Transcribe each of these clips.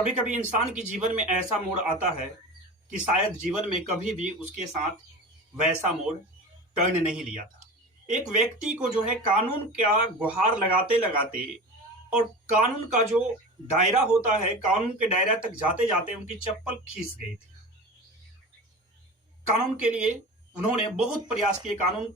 कभी कभी इंसान के जीवन में ऐसा मोड़ आता है कि शायद जीवन में कभी भी उसके साथ वैसा मोड़ टर्न नहीं लिया था। एक व्यक्ति को जो है कानून का गुहार लगाते लगाते और कानून का जो दायरा होता है, कानून के दायरा तक जाते जाते उनकी चप्पल खींच गई थी। कानून के लिए उन्होंने बहुत प्रयास किए, कानून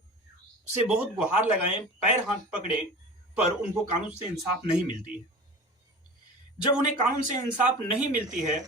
से बहुत गुहार लगाए, पैर हाथ पकड़े, पर उनको कानून से इंसाफ नहीं मिलती है। जब उन्हें कानून से इंसाफ नहीं मिलती है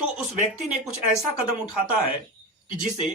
तो उस व्यक्ति ने कुछ ऐसा कदम उठाता है कि जिसे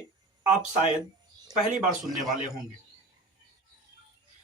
आप शायद पहली बार सुनने वाले होंगे।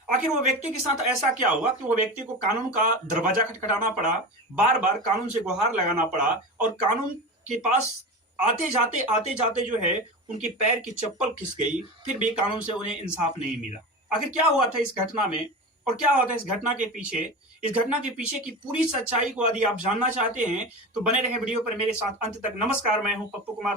आखिर वो व्यक्ति के साथ ऐसा क्या हुआ कि वो व्यक्ति को कानून का दरवाजा खटखटाना पड़ा, बार बार कानून से गुहार लगाना पड़ा और कानून के पास आते जाते जो है उनके पैर की चप्पल खिस गई, फिर भी कानून से उन्हें इंसाफ नहीं मिला। आखिर क्या हुआ था इस घटना में और क्या हुआ था इस घटना के पीछे? इस घटना के पीछे की पूरी सच्चाई को यदि आप जानना चाहते हैं तो बने रहे वीडियो पर मेरे साथ अंत तक। नमस्कार, मैं हूं पप्पू कुमार,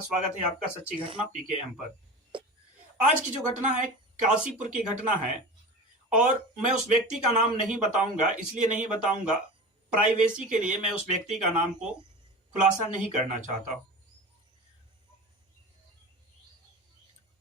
स्वागत है आपका सच्ची घटना पीकेएम पर। आज की जो घटना है काशीपुर की घटना है और मैं उस व्यक्ति का नाम नहीं बताऊंगा, इसलिए नहीं बताऊंगा, प्राइवेसी के लिए मैं उस व्यक्ति का नाम को खुलासा नहीं करना चाहता।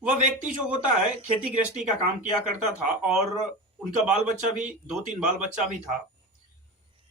वह व्यक्ति जो होता है खेती गृहस्थी का काम किया करता था और उनका बाल बच्चा भी, 2-3 बाल बच्चा भी था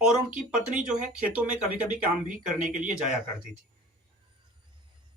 और उनकी पत्नी जो है खेतों में कभी कभी काम भी करने के लिए जाया करती थी।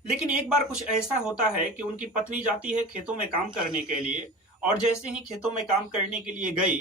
लेकिन एक बार कुछ ऐसा होता है कि उनकी पत्नी जाती है खेतों में काम करने के लिए और जैसे ही खेतों में काम करने के लिए गई,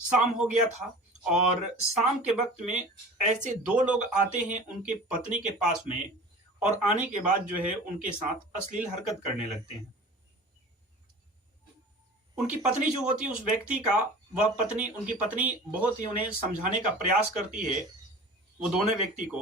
शाम हो गया था और शाम के वक्त में ऐसे 2 लोग आते हैं उनके पत्नी के पास में और आने के बाद जो है उनके साथ अश्लील हरकत करने लगते हैं। उनकी पत्नी जो होती है उस व्यक्ति का, उनकी पत्नी बहुत ही उन्हें समझाने का प्रयास करती है वो दोनों व्यक्ति को,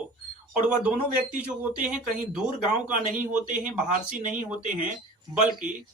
और वह दोनों व्यक्ति जो होते हैं कहीं दूर गांव का नहीं होते हैं, बाहर से नहीं होते हैं, बल्कि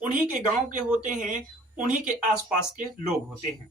उन्हीं के गांव के होते हैं, उन्हीं के आसपास के लोग होते हैं।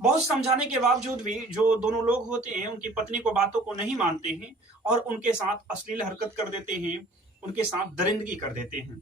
बहुत समझाने के बावजूद भी जो दोनों लोग होते हैं उनकी पत्नी को बातों को नहीं मानते हैं और उनके साथ अश्लील हरकत कर देते हैं, उनके साथ दरिंदगी कर देते हैं।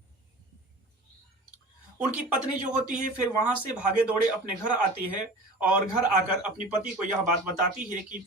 उनकी पत्नी जो होती है फिर वहां से भागे दौड़े अपने घर आती है और घर आकर अपने पति को यह बात बताती है कि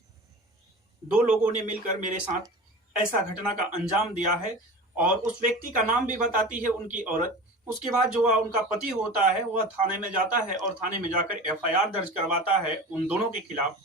2 लोगों ने मिलकर मेरे साथ ऐसा घटना का अंजाम दिया है और उस व्यक्ति का नाम भी बताती है उनकी औरत। उसके बाद जो उनका पति होता है वह थाने में जाता है और थाने में जाकर एफआईआर दर्ज करवाता है उन दोनों के खिलाफ।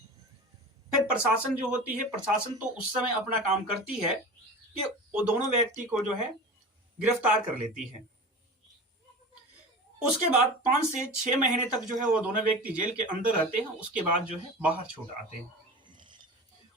फिर प्रशासन जो होती है, प्रशासन तो उस समय अपना काम करती है कि वो दोनों व्यक्ति को जो है गिरफ्तार कर लेती है। उसके बाद 5 से 6 महीने तक जो है वो दोनों व्यक्ति जेल के अंदर रहते हैं, उसके बाद जो है बाहर छूट आते हैं।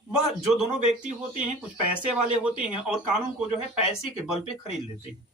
वह जो दोनों व्यक्ति होते हैं कुछ पैसे वाले होते हैं और कानून को जो है पैसे के बल पे खरीद लेते हैं।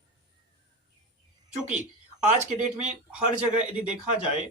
क्योंकि आज के डेट में हर जगह यदि देखा जाए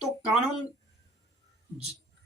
तो कानून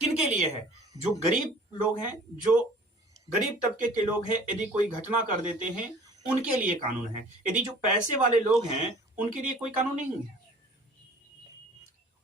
किनके लिए है? जो गरीब लोग हैं, जो गरीब तबके के लोग हैं, यदि कोई घटना कर देते हैं उनके लिए कानून है। यदि जो पैसे वाले लोग हैं उनके लिए कोई कानून नहीं है,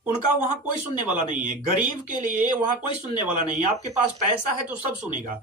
उनका वहां कोई सुनने वाला नहीं है। गरीब के लिए वहां कोई सुनने वाला नहीं है। आपके पास पैसा है तो सब सुनेगा,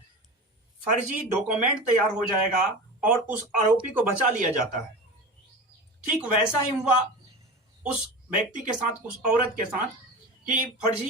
फर्जी डॉक्यूमेंट तैयार हो जाएगा और उस आरोपी को बचा लिया जाता है। ठीक वैसा ही हुआ उस व्यक्ति के साथ, उस औरत के साथ, कि फर्जी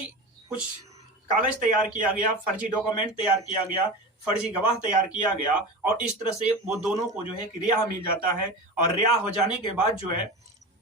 कुछ कागज तैयार किया गया, फर्जी डॉक्यूमेंट तैयार किया गया, फर्जी गवाह तैयार किया गया और इस तरह से वो दोनों को जो है रिहा मिल जाता है। और रिहा हो जाने के बाद जो है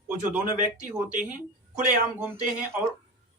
वो जो दोनों व्यक्ति होते हैं खुलेआम घूमते हैं और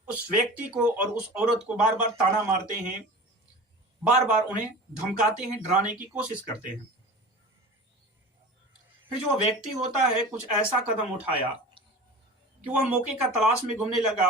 उस व्यक्ति को और उस औरत को बार बार ताना मारते हैं, बार बार उन्हें धमकाते हैं, डराने की कोशिश करते हैं। फिर जो व्यक्ति होता है कुछ ऐसा कदम उठाया कि वह मौके का तलाश में घूमने लगा।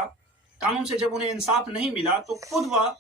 कानून से जब उन्हें इंसाफ नहीं मिला तो खुद वह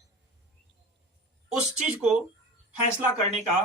उस चीज को फैसला करने का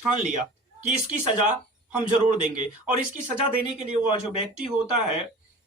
ठान लिया कि इसकी सजा हम जरूर देंगे। और इसकी सजा देने के लिए वह जो व्यक्ति होता है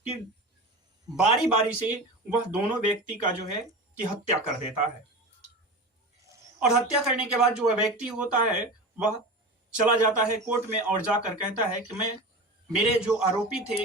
कि बारी बारी से वह दोनों व्यक्ति का जो है कि हत्या कर देता है। और हत्या करने के बाद जो वह व्यक्ति होता है वह चला जाता है कोर्ट में और जाकर कहता है कि मेरे जो आरोपी थे,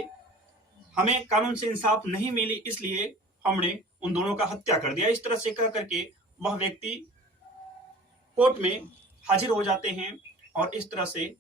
हमें कानून से इंसाफ नहीं मिली, इसलिए हमने उन दोनों का हत्या कर दिया। इस तरह से कह करके वह व्यक्ति कोर्ट में हाजिर हो जाते हैं और इस तरह से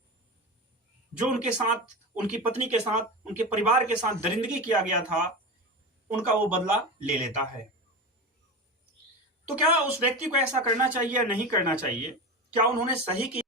जो उनके साथ, उनकी पत्नी के साथ, उनके परिवार के साथ दरिंदगी किया गया था उनका वो बदला ले लेता है। तो क्या उस व्यक्ति को ऐसा करना चाहिए या नहीं करना चाहिए? क्या उन्होंने सही किया?